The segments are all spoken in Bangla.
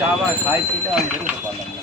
চা বা খাই সেটা আমি বেরোতে পারলাম না।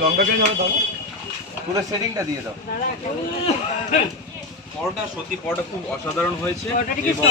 লঙ্কা কেন যাবে দাদা? পুরো সেটিংটা দিয়ে দাও। পরোটা সত্যি পরোটা খুব অসাধারণ হয়েছে এবং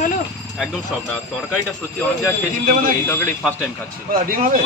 ভালো একদম সফট। আর তরকারিটা সত্যি অনেক জায়গায় খেয়েছি, এই তরকারি ফার্স্ট টাইম খাচ্ছি। ডিম হবে?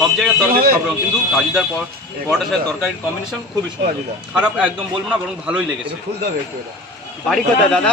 সব জায়গায় তরকারি সব রকম, কিন্তু কাজুদার পরোটার সাথে তরকারির কম্বিনেশন খুবই সুন্দর, খারাপ একদম বলবো না, বরং ভালোই লেগেছে। ফুল দেবে একটু এটা। বাড়ি কোথায় দাদা?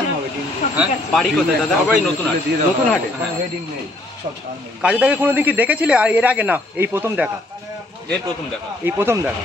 হ্যাঁ, বাড়ি কোথায় দাদা? সবাই নতুন হাট। নতুন হাটে। হেডিং নেই সব কাজুদাকে কোনোদিন কি দেখেছিলে আর এর আগে? না, এই প্রথম দেখা। এই প্রথম দেখা। এই প্রথম দেখা।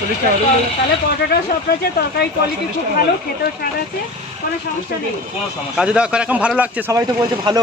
40 টাকা তাহলে পরোটাটাও সফট আছে, তরকারি কোয়ালিটি খুব ভালো, খেতেও স্বাদ আছে, কোনো সমস্যা নেই। কোনো সমস্যা কাজুদা এখন ভালো লাগছে, সবাই তো বলছে ভালো।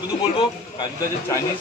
শুধু বলবো কাজুদা যে চাইনিজ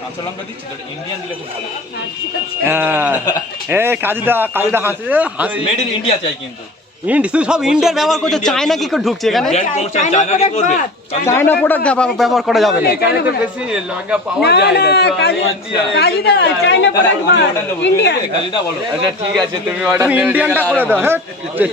কাঁচা লঙ্কা দিচ্ছে, ইন্ডিয়ান দিলে খুব ভালো। হ্যাঁ, কাজুদা হাসছে। মেড ইন ইন্ডিয়া চাই কিন্তু। তুই সব ইন্ডিয়ার ব্যবহার করছে, চায়না কি করে ঢুকছে এখানে? ব্র্যান্ড প্রমোশন চায়না কি করবে? চায়না প্রোডাক্ট ব্যবহার করা যাবে না। এখানে তো বেশি লঙ্কা পাওয়া যায় না। কাজুদা বলো। আচ্ছা ঠিক আছে, তুমি অর্ডার তুমি ইন্ডিয়ানটা করে দাও। হ্যাঁ,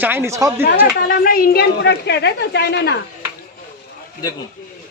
চাইনিজ সব দিচ্ছে। তাহলে আমরা ইন্ডিয়ান প্রোডাক্ট চাই, তাই তো, চায়না না। দেখুন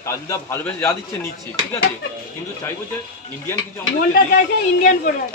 কাজুদা ভালোবেসে যা দিচ্ছে নিচ্ছি, ঠিক আছে, কিন্তু চাইবো যে ইন্ডিয়ান কিছু মনটা চাইছে ইন্ডিয়ান প্রোডাক্ট।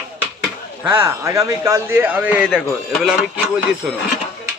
হ্যাঁ, আগামী কাল দিয়ে আমি এই দেখো এবার আমি কি বলছি শোনো,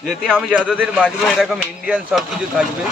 যেতে আমি যতদিন বাঁচবো এরকম ইন্ডিয়ান সব কিছু থাকবে।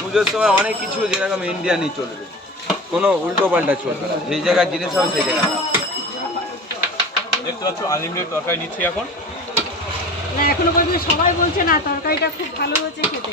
পুজোর সময় অনেক কিছু যেরকম ইন্ডিয়ানই চলবে, কোনো উল্টো পাল্টা চলবে না। যেই জায়গায় জিনিস হবে সেই জায়গায়। দেখতে পাচ্ছ আনলিমিটেড তরকারি নিচ্ছি এখন। না, এখনো পর্যন্ত সবাই বলছে না তরকারিটা খুব ভালো হয়েছে খেতে।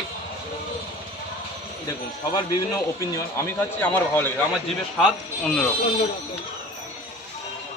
দেখুন সবার বিভিন্ন ওপিনিয়ন, আমি খাচ্ছি আমার ভালো লেগেছে, আমার জিভের স্বাদ অন্যরকম।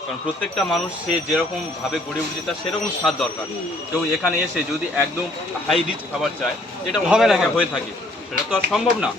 কারণ প্রত্যেকটা মানুষ সে যেরকম ভাবে গড়ে উঠেছে তার সেরকম স্বাদ দরকার। কেউ এখানে এসে যদি একদম হাই রিচ খাবার চায়, যেটা অন্য জায়গায় হয়ে থাকে, সেটা তো আর সম্ভব না।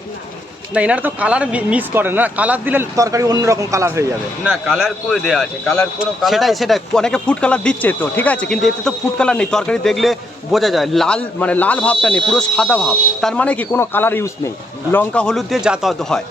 না, এনারা তো কালার মিস করে না, কালার দিলে তরকারি অন্যরকম কালার হয়ে যাবে। না, কালার করে দেওয়া আছে, কালার কোনো সেটাই অনেকে ফুড কালার দিচ্ছে তো, ঠিক আছে, কিন্তু এতে তো ফুড কালার নেই। তরকারি দেখলে বোঝা যায় লাল, মানে লাল ভাবটা নেই, পুরো সাদা ভাব। তার মানে কি কোনো কালার ইউজ নেই, লঙ্কা হলুদ দিয়ে যাতায়াত হয়,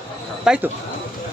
তাই তো?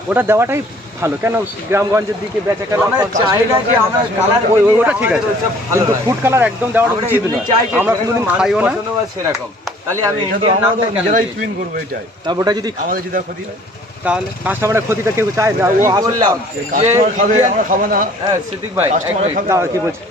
ওটা দেওয়াটাই ভালো। কেন গ্রামগঞ্জের দিকে বেচা কেনা চাই না যে আমরা কালার ওটা ঠিক আছে, কিন্তু ফুড কালার একদম দেওয়াটা উচিত নয়। আমরা কোনোদিন খাইও না সেরকম। তাহলে আমি ইন্ডিয়ান নামটা কেন নিজেরাই দিই? টুইন করবো এটাই। তারপর ওটা যদি আমাদের যদি ক্ষতি হয় তাহলে কাস্টমারের ক্ষতিটা কেউ চায় না। ও আসলে বললাম কাস্টমার খাবে, আমরা খাবো না। হ্যাঁ সিদ্দিক ভাই, এক কাস্টমার মিনিট। খাবে। কি বলছে?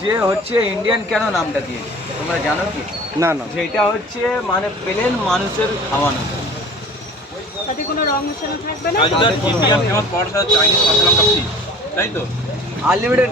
যে হচ্ছে ইন্ডিয়ান কেন নামটা দিয়েছে তোমরা জানো কি? না না, যেটা হচ্ছে মানে প্লেন মানুষের খাওয়ানো। তাতে কোনো রং মেশানো থাকবে না। কাজুদার ইন্ডিয়ান ফেমাস পরোটা চাইনিজ কাঁচা লঙ্কা ফ্রি, তাই তো? আনলিমিটেড।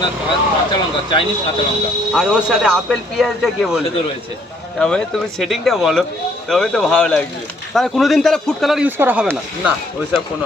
না, কাঁচা লঙ্কা চাইনিজ কাঁচা লঙ্কা আর ওর সাথে আপেল পেঁয়াজটা কে বলবে? তো রয়েছে। তবে তুমি সেটিংটা বলো, তবে তো ভালো লাগবে। তাহলে কোনোদিন তাহলে ফুড কালার ইউজ করা হবে না? না, ওইসব কোনো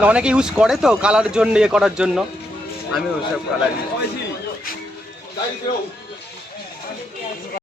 না, অনেকে ইউজ করে তো কালারের জন্য, ইয়ে করার জন্য। আমি ওইসব কালার